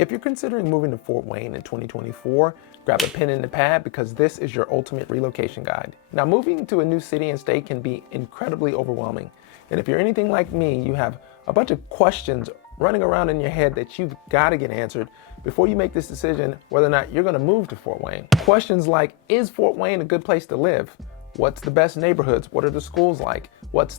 If you're considering moving to Fort Wayne in 2024, grab a pen and a pad because this is your ultimate relocation guide. Now, moving to a new city and state can be incredibly overwhelming. And if you're anything like me, you have a bunch of questions running around in your head that you've got to get answered before you make this decision whether or not you're going to move to Fort Wayne. Questions like, is Fort Wayne a good place to live? What's the best neighborhoods? What are the schools like? What's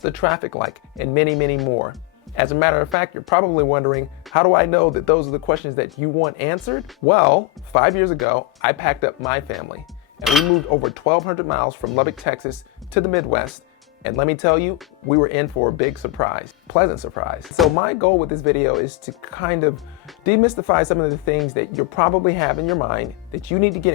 the traffic like? And many, many more. As a matter of fact, you're probably wondering, how do I know that those are the questions that you want answered? Well, 5 years ago, I packed up my family and we moved over 1,200 miles from Lubbock, Texas to the Midwest. And let me tell you, we were in for a big surprise, pleasant surprise. So my goal with this video is to kind of demystify some of the things that you probably have in your mind that you need to get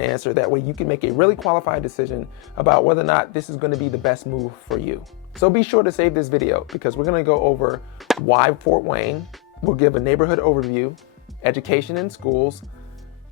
answered. That way you can make a really qualified decision about whether or not this is going to be the best move for you. So be sure to save this video because we're going to go over why Fort Wayne. We'll give a neighborhood overview, education and schools,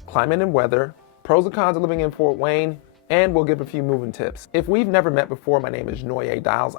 climate and weather, pros and cons of living in Fort Wayne, and we'll give a few moving tips. If we've never met before, my name is Knowe.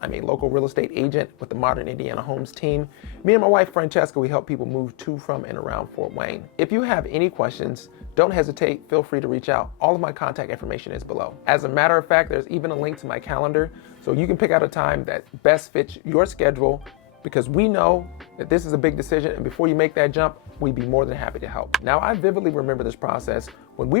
I'm a local real estate agent with the Modern Indiana Homes team. Me and my wife, Francesca, we help people move to, from, and around Fort Wayne. If you have any questions, don't hesitate, feel free to reach out. All of my contact information is below. As a matter of fact, there's even a link to my calendar, so you can pick out a time that best fits your schedule, because we know that this is a big decision, and before you make that jump, we'd be more than happy to help. Now, I vividly remember this process when we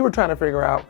were trying to figure out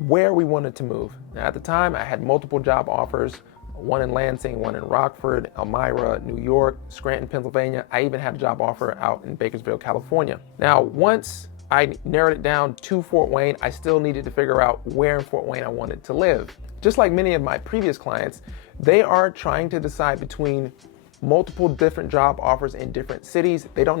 where we wanted to move. Now, at the time, I had multiple job offers, one in Lansing, one in Rockford, Elmira, New York, Scranton, Pennsylvania. I even had a job offer out in Bakersville, California. Now, once I narrowed it down to Fort Wayne, I still needed to figure out where in Fort Wayne I wanted to live. Just like many of my previous clients, they are trying to decide between multiple different job offers in different cities. They don't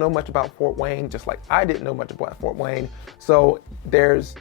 know much about Fort Wayne, just like I didn't know much about Fort Wayne. So there's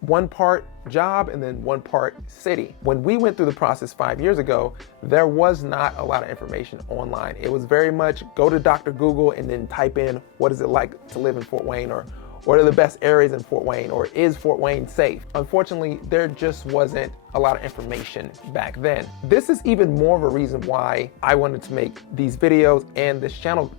one part job and then one part city. When we went through the process 5 years ago, there was not a lot of information online. It was very much go to Dr. Google and then type in what is it like to live in Fort Wayne, or what are the best areas in Fort Wayne, or is Fort Wayne safe? Unfortunately, there just wasn't a lot of information back then. This is even more of a reason why I wanted to make these videos and this channel,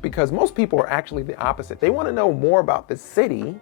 because most people are actually the opposite. They want to know more about the city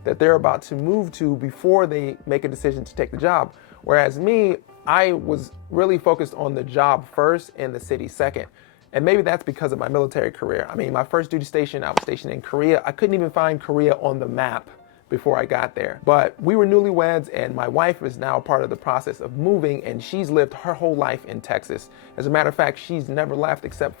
that they're about to move to before they make a decision to take the job. Whereas me, I was really focused on the job first and the city second. And maybe that's because of my military career. I mean, my first duty station, I was stationed in Korea. I couldn't even find Korea on the map before I got there. But we were newlyweds, and my wife is now part of the process of moving, and she's lived her whole life in Texas. As a matter of fact, she's never left except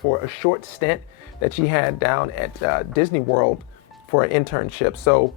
for a short stint that she had down at Disney World for an internship. So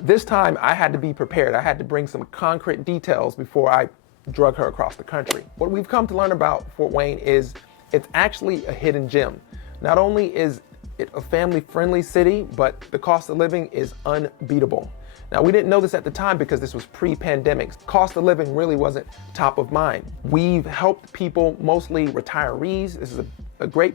this time I had to be prepared. I had to bring some concrete details before I drug her across the country. What we've come to learn about Fort Wayne is it's actually a hidden gem. Not only is it a family-friendly city, but the cost of living is unbeatable. Now, we didn't know this at the time because this was pre-pandemic. Cost of living really wasn't top of mind. We've helped people, mostly retirees. This is a great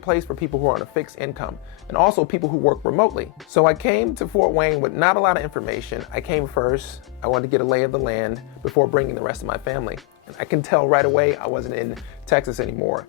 place for people who are on a fixed income, and also people who work remotely. So I came to Fort Wayne with not a lot of information. I came first. I wanted to get a lay of the land before bringing the rest of my family. And I can tell right away I wasn't in Texas anymore.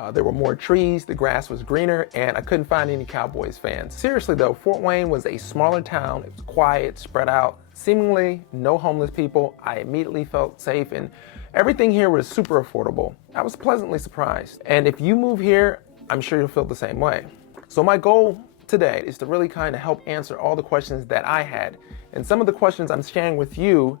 There were more trees, the grass was greener, and I couldn't find any Cowboys fans. Seriously though, Fort Wayne was a smaller town. It was quiet, spread out, seemingly no homeless people. I immediately felt safe, and everything here was super affordable. I was pleasantly surprised. And if you move here, I'm sure you'll feel the same way. So my goal today is to really kind of help answer all the questions that I had. And some of the questions I'm sharing with you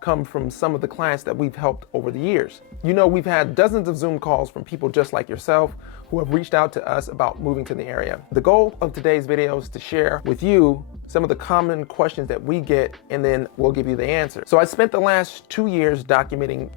come from some of the clients that we've helped over the years. You know, we've had dozens of Zoom calls from people just like yourself who have reached out to us about moving to the area. The goal of today's video is to share with you some of the common questions that we get, and then we'll give you the answer. So I spent the last 2 years documenting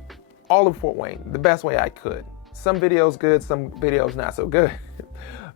all of Fort Wayne the best way I could. Some videos good, some videos not so good.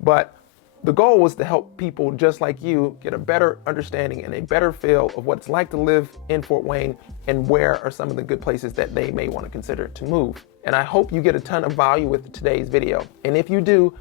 But the goal was to help people just like you get a better understanding and a better feel of what it's like to live in Fort Wayne, and where are some of the good places that they may want to consider to move. And I hope you get a ton of value with today's video. And if you do,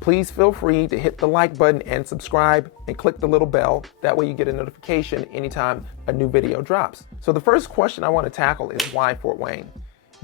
please feel free to hit the like button and subscribe and click the little bell. That way you get a notification anytime a new video drops. So the first question I want to tackle is, why Fort Wayne?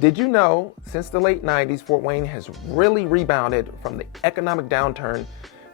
Did you know since the late 90s, Fort Wayne has really rebounded from the economic downturn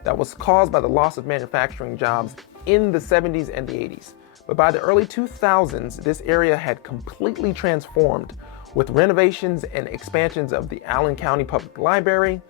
that was caused by the loss of manufacturing jobs in the 70s and the 80s. But by the early 2000s, this area had completely transformed with renovations and expansions of the Allen County Public Library,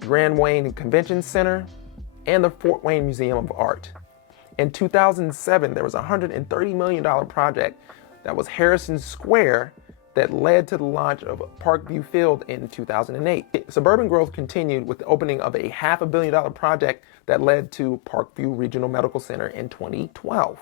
Grand Wayne Convention Center, and the Fort Wayne Museum of Art. In 2007, there was a $130 million project that was Harrison Square that led to the launch of Parkview Field in 2008. Suburban growth continued with the opening of a $500 million project that led to Parkview Regional Medical Center in 2012.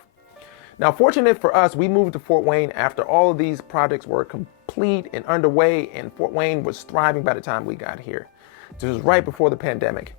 Now, fortunate for us, we moved to Fort Wayne after all of these projects were complete and underway, and Fort Wayne was thriving by the time we got here. This was right before the pandemic.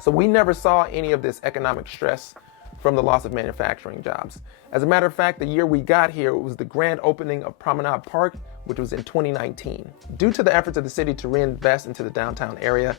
So we never saw any of this economic stress from the loss of manufacturing jobs. As a matter of fact, the year we got here, it was the grand opening of Promenade Park, which was in 2019. Due to the efforts of the city to reinvest into the downtown area,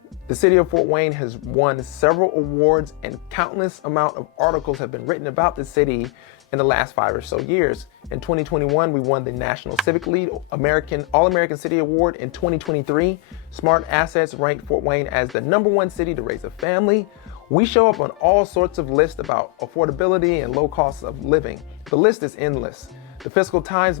the city of Fort Wayne has won several awards, and countless amount of articles have been written about the city in the last 5 or so years. In 2021, we won the National Civic League All-American City Award. In 2023, Smart Assets ranked Fort Wayne as the #1 city to raise a family. We show up on all sorts of lists about affordability and low costs of living. The list is endless. The Fiscal Times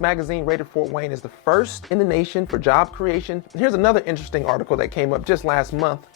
magazine rated Fort Wayne as the first in the nation for job creation. Here's another interesting article that came up just last month.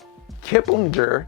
Kiplinger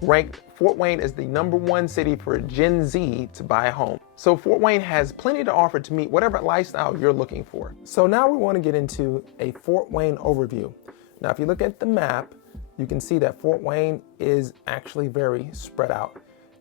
ranked Fort Wayne as the #1 city for Gen Z to buy a home. So Fort Wayne has plenty to offer to meet whatever lifestyle you're looking for. So now we want to get into a Fort Wayne overview. Now, if you look at the map, you can see that Fort Wayne is actually very spread out.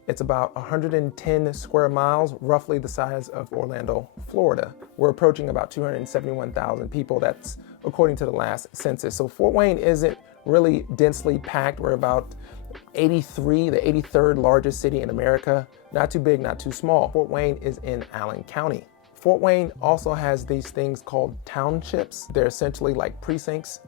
It's about 110 square miles, roughly the size of Orlando, Florida. We're approaching about 271,000 people. That's according to the last census. So Fort Wayne isn't really densely packed. We're about the 83rd largest city in America. Not too big, not too small. Fort Wayne is in Allen County. Fort Wayne also has these things called townships. They're essentially like precincts.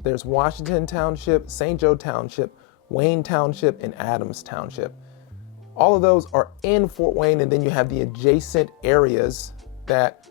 There's Washington Township, St. Joe Township, Wayne Township, and Adams Township. All of those are in Fort Wayne, and then you have the adjacent areas that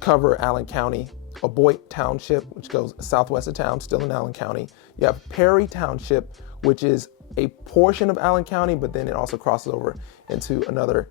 cover Allen County. Aboit Township, which goes southwest of town, still in Allen County. You have Perry Township, which is a portion of Allen County, but then it also crosses over into another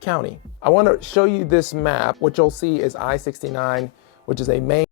county. I want to show you this map. What you'll see is I-69, which is a main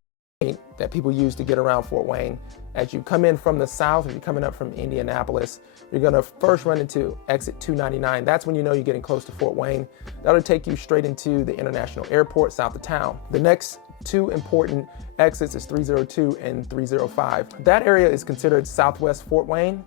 that people use to get around Fort Wayne. As you come in from the south, if you're coming up from Indianapolis, you're going to first run into exit 299. That's when you know you're getting close to Fort Wayne. That'll take you straight into the International Airport south of town. The next two important exits is 302 and 305. That area is considered Southwest Fort Wayne.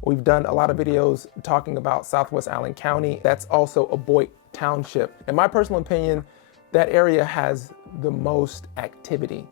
We've done a lot of videos talking about Southwest Allen County. That's also Aboit Township. In my personal opinion, that area has the most activity.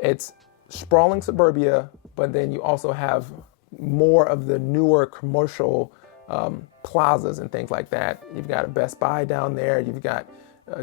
It's sprawling suburbia, but then you also have more of the newer commercial plazas and things like that. You've got a Best Buy down there. You've got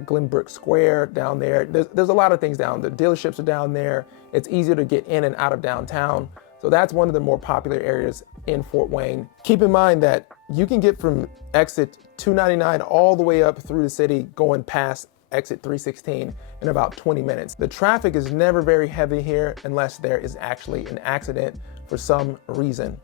Glenbrook Square down there. There's a lot of things down there. The dealerships are down there. It's easier to get in and out of downtown. So that's one of the more popular areas in Fort Wayne. Keep in mind that you can get from exit 299 all the way up through the city, going past exit 316 in about 20 minutes. The traffic is never very heavy here unless there is actually an accident for some reason.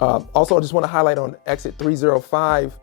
Also, I just want to highlight on exit 305,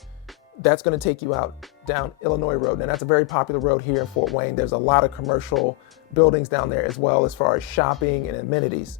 that's going to take you out down Illinois Road. And that's a very popular road here in Fort Wayne. There's a lot of commercial buildings down there as well as far as shopping and amenities.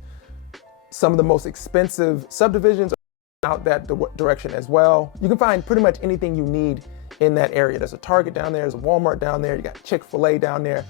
Some of the most expensive subdivisions are out that direction as well. You can find pretty much anything you need in that area. There's a Target down there, there's a Walmart down there, you got Chick-fil-A down there.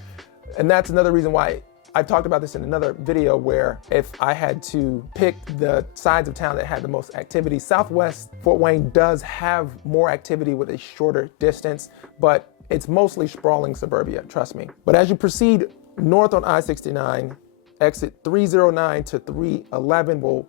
And that's another reason why I've talked about this in another video, where if I had to pick the sides of town that had the most activity, Southwest Fort Wayne does have more activity with a shorter distance, but it's mostly sprawling suburbia, trust me. But as you proceed north on I-69, exit 309 to 311 will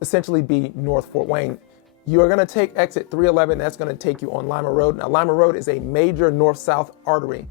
essentially be North Fort Wayne. You are going to take exit 311, that's going to take you on Lima Road. Now, Lima Road is a major north-south artery,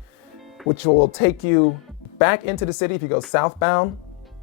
which will take you back into the city if you go southbound,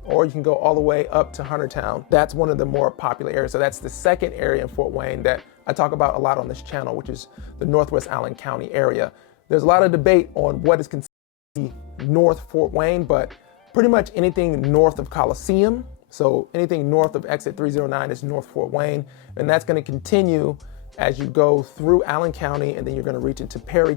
or you can go all the way up to Huntertown. That's one of the more popular areas. So that's the second area in Fort Wayne that I talk about a lot on this channel, which is the Northwest Allen County area. There's a lot of debate on what is considered North Fort Wayne, but pretty much anything north of Coliseum, so anything north of exit 309 is North Fort Wayne, and that's going to continue as you go through Allen County, and then you're going to reach into Perry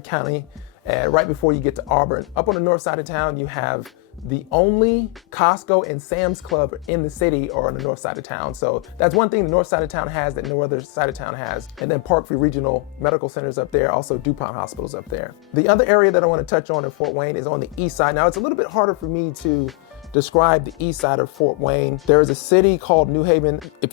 County. And right before you get to Auburn, up on the north side of town, you have the only Costco and Sam's Club in the city or on the north side of town. So that's one thing the north side of town has that no other side of town has. And then Parkview Regional Medical Center's up there, also DuPont Hospital's up there. The other area that I want to touch on in Fort Wayne is on the east side. Now, it's a little bit harder for me to describe the east side of Fort Wayne. There is a city called New Haven. If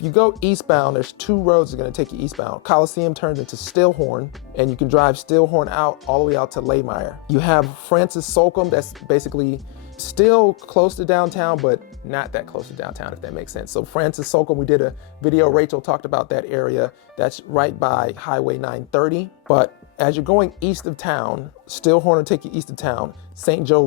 you go eastbound, there's two roads that are going to take you eastbound. Coliseum turns into Stillhorn, and you can drive Stillhorn out all the way out to Laymeyer. You have Francis Slocum, that's basically still close to downtown, but not that close to downtown, if that makes sense. So Francis Slocum, we did a video, Rachel talked about that area. That's right by Highway 930. But as you're going east of town, Stillhorn will take you east of town. St. Joe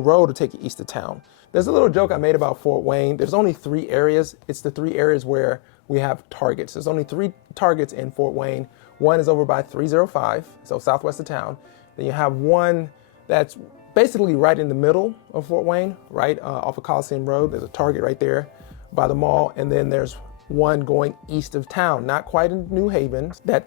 Road will take you east of town. There's a little joke I made about Fort Wayne. There's only 3 areas. It's the 3 areas where we have targets. There's only 3 targets in Fort Wayne. One is over by 305, so southwest of town. Then you have one that's basically right in the middle of Fort Wayne, right off of Coliseum Road. There's a target right there by the mall. And then there's one going east of town, not quite in New Haven. That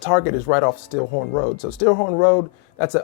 target is right off Stillhorn Road. So Stillhorn Road, that's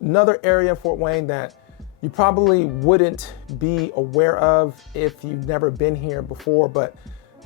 another area in Fort Wayne that you probably wouldn't be aware of if you've never been here before, but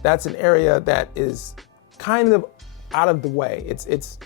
that's an area that is kind of out of the way. It's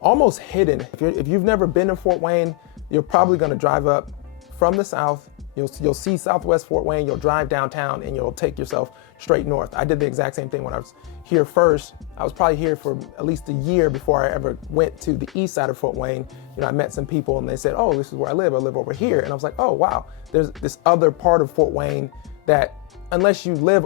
almost hidden. If you've never been to Fort Wayne, you're probably going to drive up from the south. You'll see Southwest Fort Wayne. You'll drive downtown, and you'll take yourself straight north. I did the exact same thing when I was here first. I was probably here for at least a year before I ever went to the east side of Fort Wayne. You know, I met some people, and they said, "Oh, this is where I live. I live over here." And I was like, "Oh, wow. There's this other part of Fort Wayne that, unless you live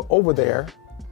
over there,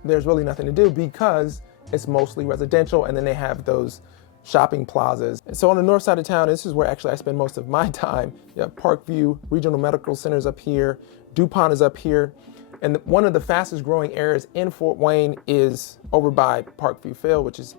there's really nothing to do because it's mostly residential." And then they have those shopping plazas. And so on the north side of town, this is where actually I spend most of my time. You have Parkview Regional Medical Center's up here. DuPont is up here. And one of the fastest growing areas in Fort Wayne is over by Parkview Field, which is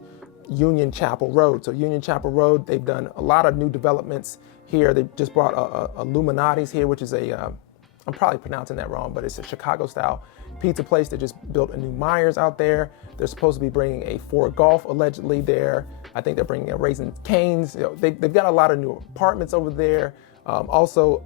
Union Chapel Road. So Union Chapel Road, they've done a lot of new developments here. They just brought a Illuminati's here, which is I'm probably pronouncing that wrong, but it's a Chicago style pizza place. They just built a new Myers out there. They're supposed to be bringing a Ford Golf allegedly there. I think they're bringing a Raising Cane's. You know, they've got a lot of new apartments over there. Also,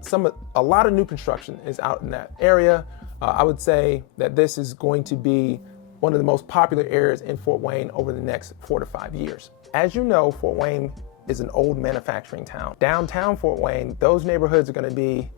a lot of new construction is out in that area. I would say that this is going to be one of the most popular areas in Fort Wayne over the next 4 to 5 years. As you know, Fort Wayne is an old manufacturing town. Downtown Fort Wayne, those neighborhoods are going to be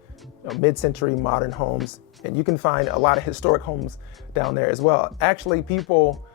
mid-century modern homes, and you can find a lot of historic homes down there as well. Actually, people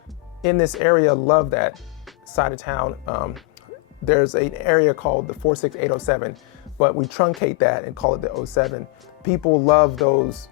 in this area love that side of town. There's an area called the 46807, but we truncate that and call it the 07. People love those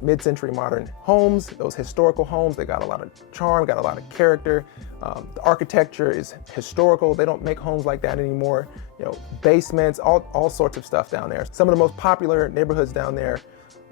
mid-century modern homes, those historical homes. They got a lot of charm, got a lot of character. The architecture is historical. They don't make homes like that anymore. You know, basements, all sorts of stuff down there. Some of the most popular neighborhoods down there,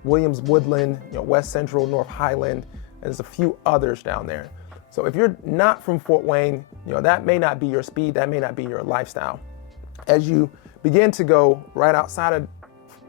Williams Woodland, West Central, North Highland, and there's a few others down there. So if you're not from Fort Wayne, that may not be your speed, that may not be your lifestyle. As you begin to go right outside of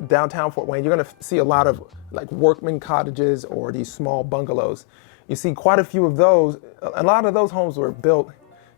downtown Fort Wayne, you're going to see a lot of like workman cottages or these small bungalows. You see quite a few of those. A lot of those homes were built,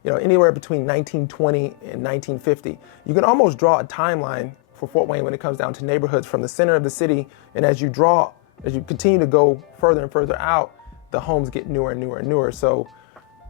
anywhere between 1920 and 1950. You can almost draw a timeline for Fort Wayne when it comes down to neighborhoods from the center of the city. And as you continue to go further and further out, the homes get newer and newer and newer. So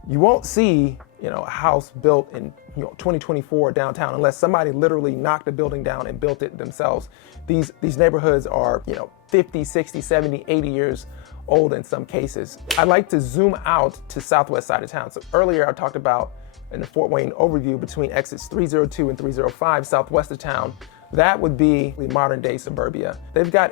you won't see, a house built in 2024 downtown unless somebody literally knocked a building down and built it themselves. These neighborhoods are 50, 60, 70, 80 years old in some cases. I'd like to zoom out to southwest side of town. So earlier I talked about in the Fort Wayne overview between exits 302 and 305 southwest of town. That would be the modern day suburbia. They've got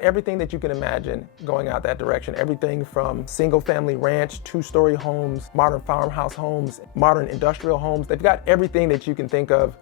everything that you can imagine going out that direction. Everything from single family ranch, 2-story homes, modern farmhouse homes, modern industrial homes. They've got everything that you can think of,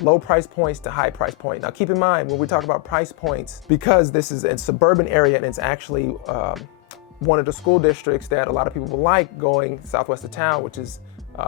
low price points to high price point. Now keep in mind when we talk about price points, because this is a suburban area and it's actually one of the school districts that a lot of people like going southwest of town, which is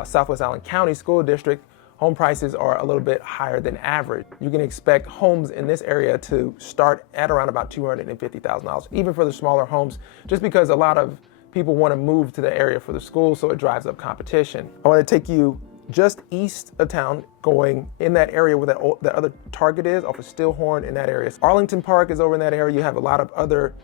Southwest Allen County School District. Home prices are a little bit higher than average. You can expect homes in this area to start at around about $250,000, even for the smaller homes, just because a lot of people want to move to the area for the school, so it drives up competition. I want to take you just east of town, going in that area where the other Target is, off of Stillhorn, in that area. Arlington Park is over in that area. You have a lot of other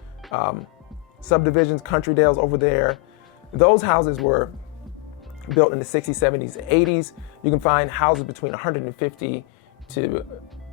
subdivisions, Country Dale's over there. Those houses were built in the 60s, 70s, and 80s. You can find houses between $150,000 to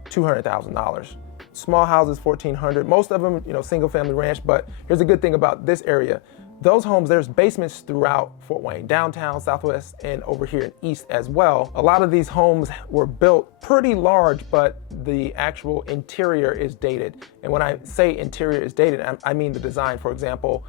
$200,000. Small houses, $1,400. Most of them, single family ranch. But here's a good thing about this area. Those homes, there's basements throughout Fort Wayne, downtown, southwest, and over here in east as well. A lot of these homes were built pretty large, but the actual interior is dated. And when I say interior is dated, I mean the design. For example,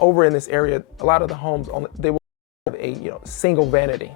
over in this area, a lot of the homes, they will have a single vanity,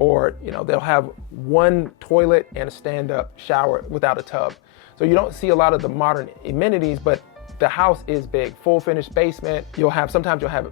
or they'll have one toilet and a stand-up shower without a tub. So you don't see a lot of the modern amenities, but the house is big, full finished basement. Sometimes you'll have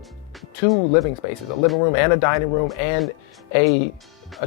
2 living spaces, a living room and a dining room and a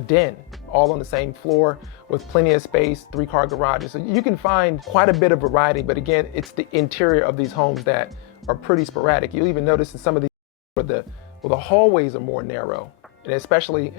den, all on the same floor with plenty of space, 3-car garages. So you can find quite a bit of variety, but again, it's the interior of these homes that are pretty sporadic. You'll even notice in some of these where the hallways are more narrow, and especially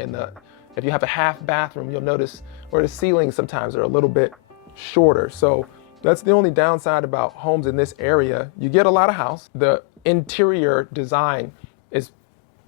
if you have a half bathroom, you'll notice where the ceilings sometimes are a little bit shorter. So that's the only downside about homes in this area. You get a lot of house. The interior design is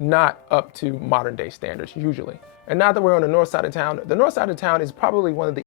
not up to modern day standards usually. And now that we're on the north side of town, the north side of town is probably one of the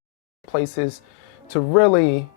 places to really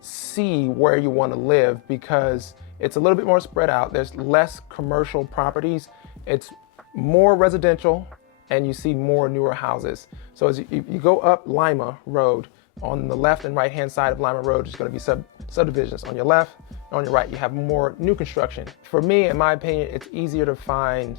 see where you want to live, because it's a little bit more spread out. There's less commercial properties. It's more residential, and you see more newer houses. So as you go up Lima Road, on the left and right hand side of Lima Road, there's going to be subdivisions. On your left and on your right, you have more new construction. For me, in my opinion, it's easier to find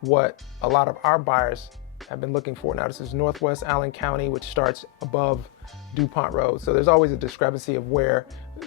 what a lot of our buyers have been looking for. Now, this is Northwest Allen County, which starts above DuPont Road. So there's always a discrepancy of where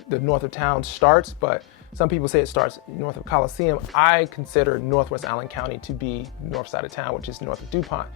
the north of town starts, but some people say it starts north of Coliseum. I consider Northwest Allen County to be north side of town, which is north of DuPont.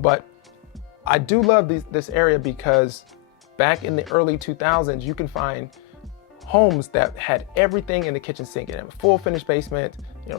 But I do love this area because back in the early 2000s, you can find homes that had everything in the kitchen sink in it. Full finished basement,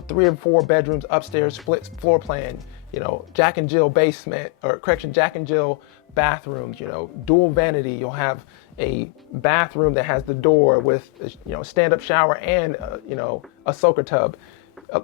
3 and 4 bedrooms, upstairs, split floor plan, Jack and Jill basement, Jack and Jill bathrooms, dual vanity. You'll have a bathroom that has the door with, stand-up shower and, a soaker tub.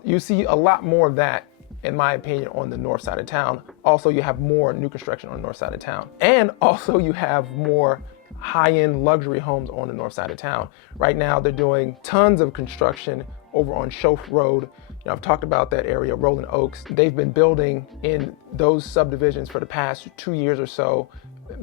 You see a lot more of that, in my opinion, on the north side of town. Also, you have more new construction on the north side of town. And also you have more high-end luxury homes on the north side of town. Right now, they're doing tons of construction over on Shoaf Road. I've talked about that area, Rolling Oaks. They've been building in those subdivisions for the past 2 years or so,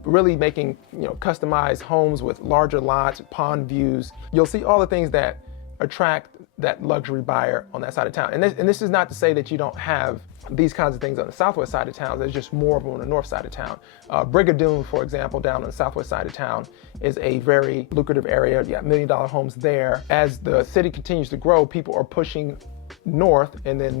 really making, customized homes with larger lots, pond views. You'll see all the things that attract that luxury buyer on that side of town. And this is not to say that you don't have these kinds of things on the southwest side of town. There's just more of them on the north side of town. Brigadoon, for example, down on the southwest side of town is a very lucrative area. You got $1 million homes there. As the city continues to grow, people are pushing north, and then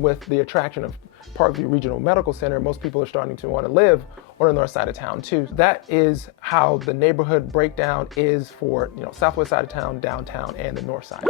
with the attraction of Parkview Regional Medical Center, most people are starting to want to live on the north side of town too. That is how the neighborhood breakdown is for southwest side of town, downtown, and the north side.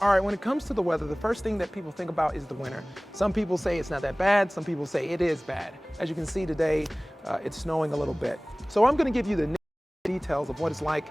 All right, when it comes to the weather, the first thing that people think about is the winter. Some people say it's not that bad. Some people say it is bad. As you can see today, it's snowing a little bit. So I'm gonna give you the details of what it's like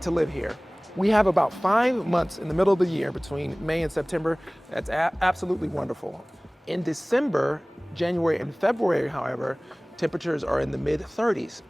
to live here. We have about 5 months in the middle of the year between May and September. That's absolutely wonderful. In December, January, and February, however, temperatures are in the mid-30s.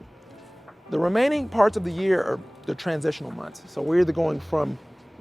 The remaining parts of the year are the transitional months. So we're either going from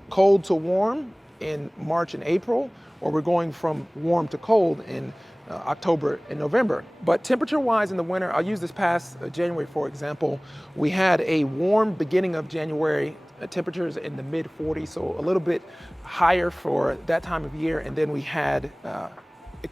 cold to warm in March and April, or we're going from warm to cold in October and November. But temperature-wise in the winter, I'll use this past January, for example. We had a warm beginning of January, temperatures in the mid-40s, so a little bit higher for that time of year. And then we had a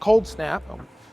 cold snap.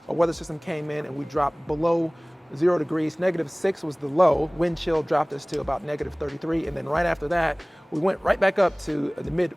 A weather system came in and we dropped below 0 degrees. -6 was the low. Wind chill dropped us to about -33. And then right after that, we went right back up to the mid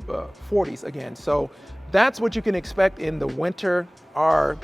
40s again. So that's what you can expect in the winter. Our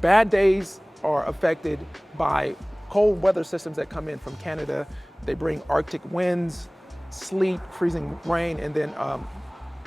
bad days are affected by cold weather systems that come in from Canada. They bring Arctic winds, sleet, freezing rain, and then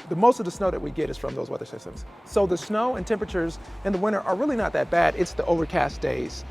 the most of the snow that we get is from those weather systems. So the snow and temperatures in the winter are really not that bad. It's the overcast days.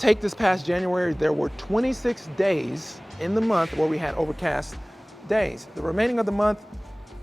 take this past January, there were 26 days in the month where we had overcast days. The remaining of the month,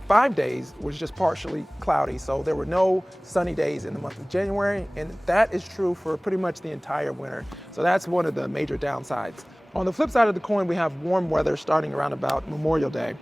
5 days, was just partially cloudy. So there were no sunny days in the month of January, and that is true for pretty much the entire winter. So that's one of the major downsides. On the flip side of the coin, we have warm weather starting around about Memorial Day.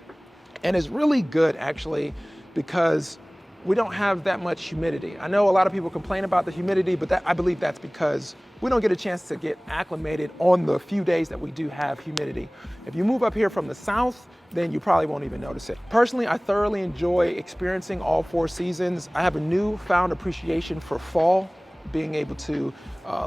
And it's really good actually, because we don't have that much humidity. I know a lot of people complain about the humidity, but I believe that's because we don't get a chance to get acclimated on the few days that we do have humidity. If you move up here from the south, then you probably won't even notice it. Personally, I thoroughly enjoy experiencing all 4 seasons. I have a newfound appreciation for fall, being able to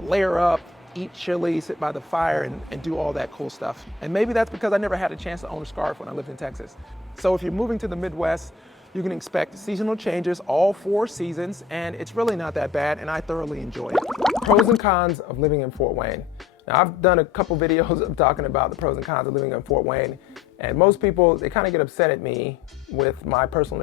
layer up, eat chili, sit by the fire, and do all that cool stuff. And maybe that's because I never had a chance to own a scarf when I lived in Texas. So if you're moving to the Midwest, you can expect seasonal changes all 4 seasons, and it's really not that bad, and I thoroughly enjoy it. Pros and cons of living in Fort Wayne. Now, I've done a couple videos of talking about the pros and cons of living in Fort Wayne, and most people, they kind of get upset at me with my personal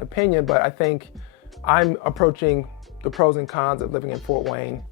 opinion, but I think I'm approaching the pros and cons of living in Fort Wayne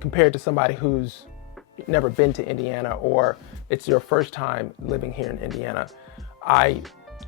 compared to somebody who's never been to Indiana, or it's your first time living here in Indiana. I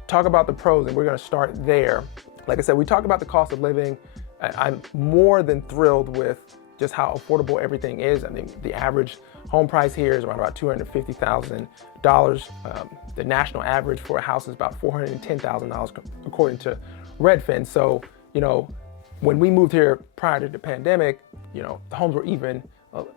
talk about the pros, and we're going to start there. Like I said, we talked about the cost of living. I'm more than thrilled with just how affordable everything is. I think the average home price here is around about $250,000. The national average for a house is about $410,000 according to Redfin. So, you know, when we moved here prior to the pandemic, you know, the homes were even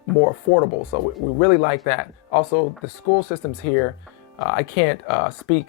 more affordable. So we really like that. Also, the school systems here, I can't speak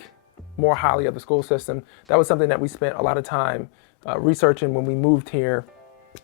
more highly of the school system. That was something that we spent a lot of time researching when we moved here,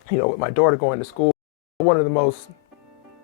you know, with my daughter going to school. One of the most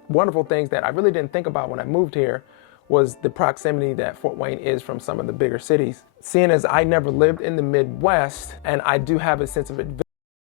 wonderful things that I really didn't think about when I moved here was the proximity that Fort Wayne is from some of the bigger cities. Seeing as I never lived in the Midwest, and I do have a sense of adventure,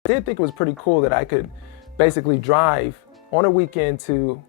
I did think it was pretty cool that I could basically drive on a weekend to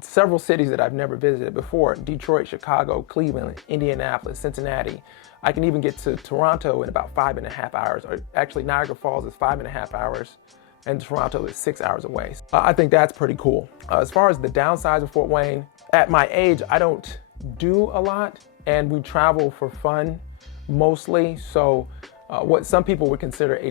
several cities that I've never visited before: Detroit, Chicago, Cleveland, Indianapolis, Cincinnati. I can even get to Toronto in about 5.5 hours, or actually Niagara Falls is 5.5 hours, and Toronto is 6 hours away. I think that's pretty cool. As far as the downsides of Fort Wayne, at my age, I don't do a lot, and we travel for fun mostly. So what some people would consider a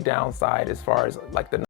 downside, as far as like the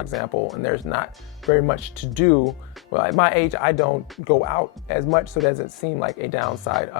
example, and there's not very much to do. Well, at my age, I don't go out as much, so it doesn't seem like a downside.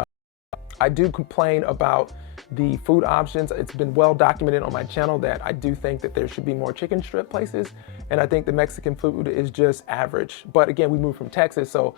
I do complain about the food options. It's been well documented on my channel that I do think that there should be more chicken strip places, and I think the Mexican food is just average. But again, we moved from Texas, so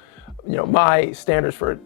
you know, my standards for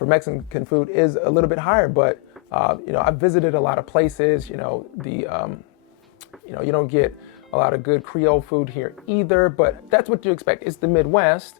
Mexican food is a little bit higher. But you know, I've visited a lot of places. You know, you know, you don't get a lot of good Creole food here either, but that's what you expect. It's the Midwest.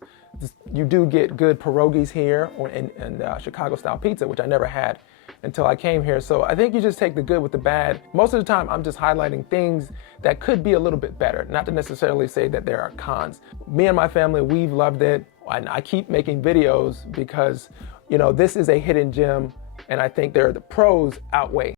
You do get good pierogies here, and Chicago style pizza, which I never had until I came here. So I think you just take the good with the bad. Most of the time, I'm just highlighting things that could be a little bit better, not to necessarily say that there are cons. Me and my family, we've loved it. And I keep making videos because, you know, this is a hidden gem, and I think the pros outweigh.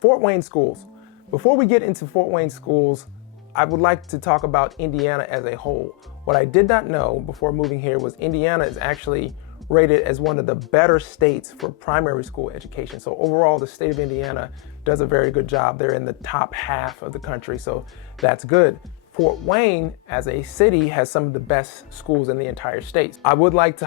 Fort Wayne schools. Before we get into Fort Wayne schools, I would like to talk about Indiana as a whole. What I did not know before moving here was Indiana is actually rated as one of the better states for primary school education. So overall, the state of Indiana does a very good job. They're in the top half of the country, so that's good. Fort Wayne as a city has some of the best schools in the entire state. I would like to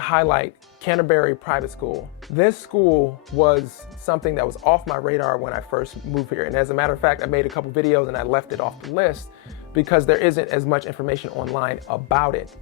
highlight Canterbury Private School. This school was something that was off my radar when I first moved here. And as a matter of fact, I made a couple videos and I left it off the list because there isn't as much information online about it.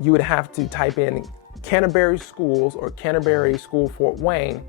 You would have to type in Canterbury Schools or Canterbury School Fort Wayne,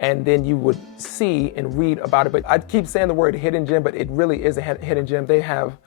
and then you would see and read about it. But I keep saying the word hidden gem, but it really is a hidden gem. They have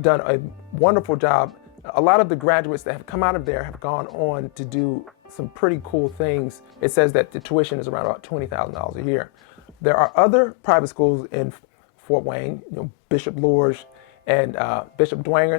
done a wonderful job. A lot of the graduates that have come out of there have gone on to do some pretty cool things. It says that the tuition is around about $20,000 a year. There are other private schools in Fort Wayne, you know, Bishop Lorge and Bishop Dwanger.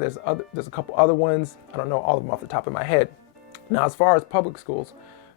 There's a couple other ones. I don't know all of them off the top of my head. Now, as far as public schools,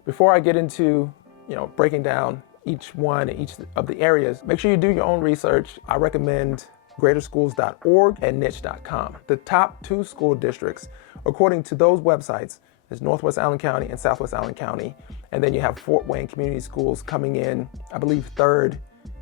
before I get into, you know, breaking down each one in each of the areas, make sure you do your own research. I recommend greaterschools.org and niche.com. The top 2 school districts, according to those websites, There's Northwest Allen County and Southwest Allen County. And then you have Fort Wayne Community Schools coming in, I believe, third.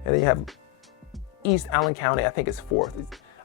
And then you have East Allen County, I think is fourth.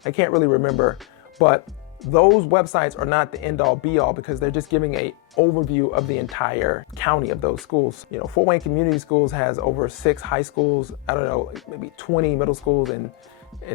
I can't really remember, but those websites are not the end all be all because they're just giving a overview of the entire county of those schools. You know, Fort Wayne Community Schools has over 6 high schools, I don't know, maybe 20 middle schools and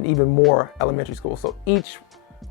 even more elementary schools. So each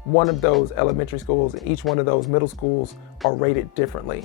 one of those elementary schools and each one of those middle schools are rated differently.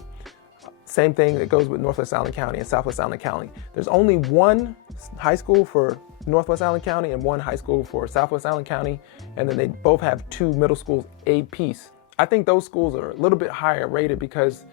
Same thing that goes with Northwest Allen County and Southwest Allen County. There's only one high school for Northwest Allen County and one high school for Southwest Allen County, and then they both have 2 middle schools apiece. I think those schools are a little bit higher rated because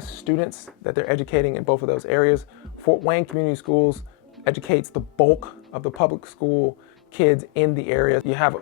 students that they're educating in both of those areas. Fort Wayne Community Schools educates the bulk of the public school kids in the area. You have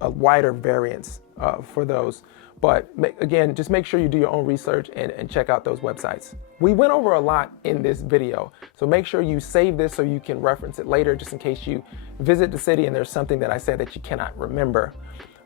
a wider variance for those. But again, just make sure you do your own research and check out those websites. We went over a lot in this video, so make sure you save this so you can reference it later, just in case you visit the city and there's something that I said that you cannot remember.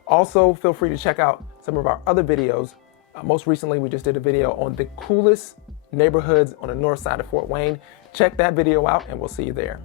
Also, feel free to check out some of our other videos. Most recently, we just did a video on the coolest neighborhoods on the north side of Fort Wayne. Check that video out and we'll see you there.